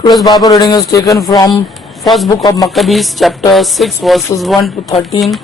Today's Bible reading is taken from first book of Maccabees, chapter 6, verses 1 to 13,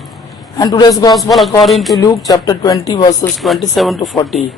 and today's Gospel according to Luke, chapter 20, verses 27 to 40.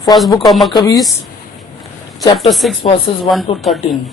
First book of Maccabees, chapter 6, verses 1 to 13.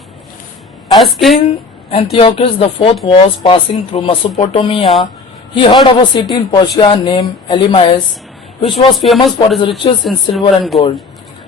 As King Antiochus IV was passing through Mesopotamia, he heard of a city in Persia named Elymais, which was famous for its riches in silver and gold.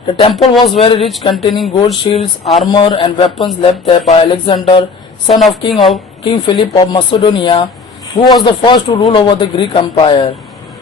The temple was very rich, containing gold shields, armor, and weapons left there by Alexander, son of King Philip of Macedonia, who was the first to rule over the Greek Empire.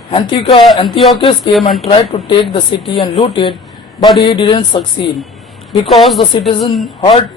Antiochus came and tried to take the city and loot it, but he didn't succeed, because the citizens had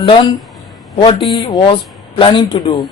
learned what he was planning to do,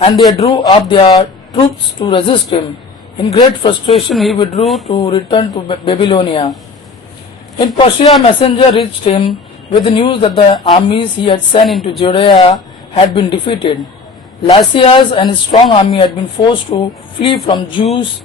and they drew up their troops to resist him. In great frustration, he withdrew to return to Babylonia. In Persia, a messenger reached him with the news that the armies he had sent into Judea had been defeated. Lysias and his strong army had been forced to flee from Jews,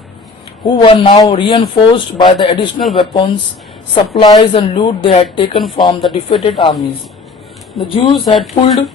who were now reinforced by the additional weapons, supplies, and loot they had taken from the defeated armies. The Jews had pulled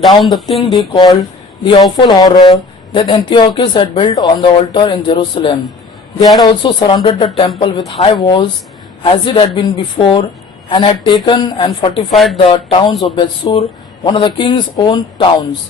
down the thing they called the awful horror that Antiochus had built on the altar in Jerusalem. They had also surrounded the temple with high walls, as it had been before, and had taken and fortified the towns of Bethsur, one of the king's own towns.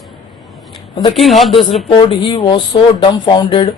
When the king heard this report, he was so dumbfounded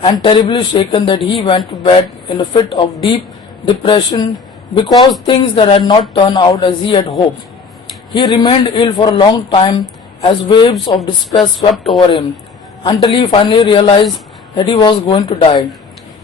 and terribly shaken that he went to bed in a fit of deep depression because things that had not turned out as he had hoped. He remained ill for a long time as waves of despair swept over him, until he finally realized that he was going to die.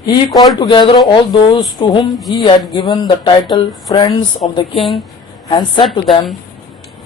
He called together all those to whom he had given the title Friends of the King and said to them,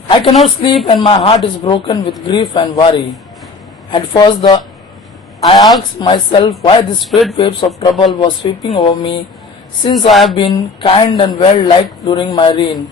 "I cannot sleep and my heart is broken with grief and worry. At first I asked myself why these great waves of trouble were sweeping over me, since I have been kind and well liked during my reign.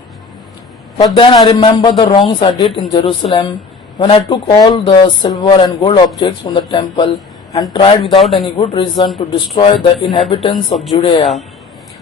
But then I remembered the wrongs I did in Jerusalem when I took all the silver and gold objects from the temple and tried without any good reason to destroy the inhabitants of Judea.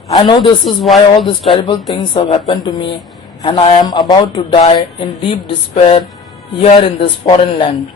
I know this is why all these terrible things have happened to me, and I am about to die in deep despair here in this foreign land."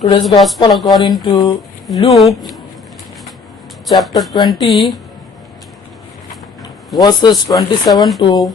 Today's Gospel according to Luke, chapter 20, verses 27 to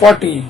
40.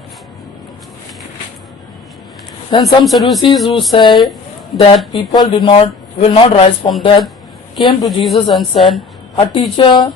Then some Sadducees, who say that people will not rise from death, came to Jesus and said, Teacher,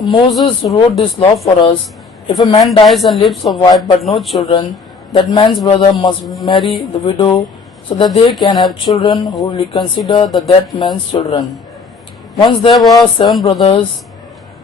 Moses wrote this law for us. If a man dies and leaves a wife but no children, that man's brother must marry the widow so that they can have children who will be considered the dead man's children. Once there were 7 brothers.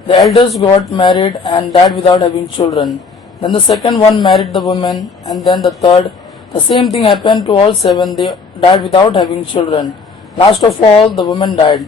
The eldest got married and died without having children. Then the second one married the woman, and then the third. The same thing happened to all 7. They died without having children. Last of all, the woman died.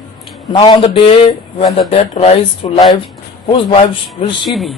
Now on the day when the dead rise to life, whose wife will she be?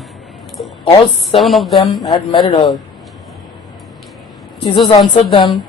All 7 of them had married her. Jesus answered them,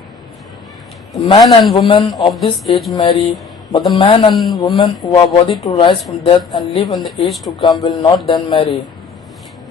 "The man and woman of this age marry, but the man and woman who are worthy to rise from death and live in the age to come will not then marry.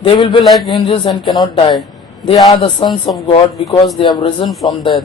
They will be like angels and cannot die. They are the sons of God because they have risen from death."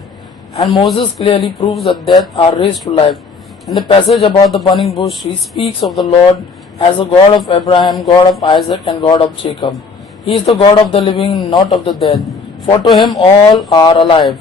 And Moses clearly proves that death are raised to life. In the passage about the burning bush, he speaks of the Lord as the God of Abraham, God of Isaac, and God of Jacob. He is the God of the living, not of the dead, for to him all are alive.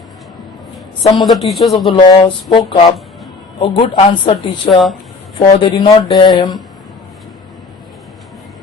Some of the teachers of the law spoke up, "A good answer, teacher," for they did not dare him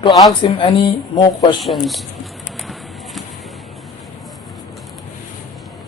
to ask him any more questions.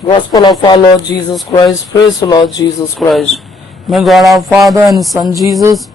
Gospel of our Lord Jesus Christ. Praise the Lord Jesus Christ. May God our Father and His Son Jesus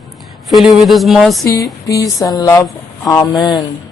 fill you with His mercy, peace and love. Amen.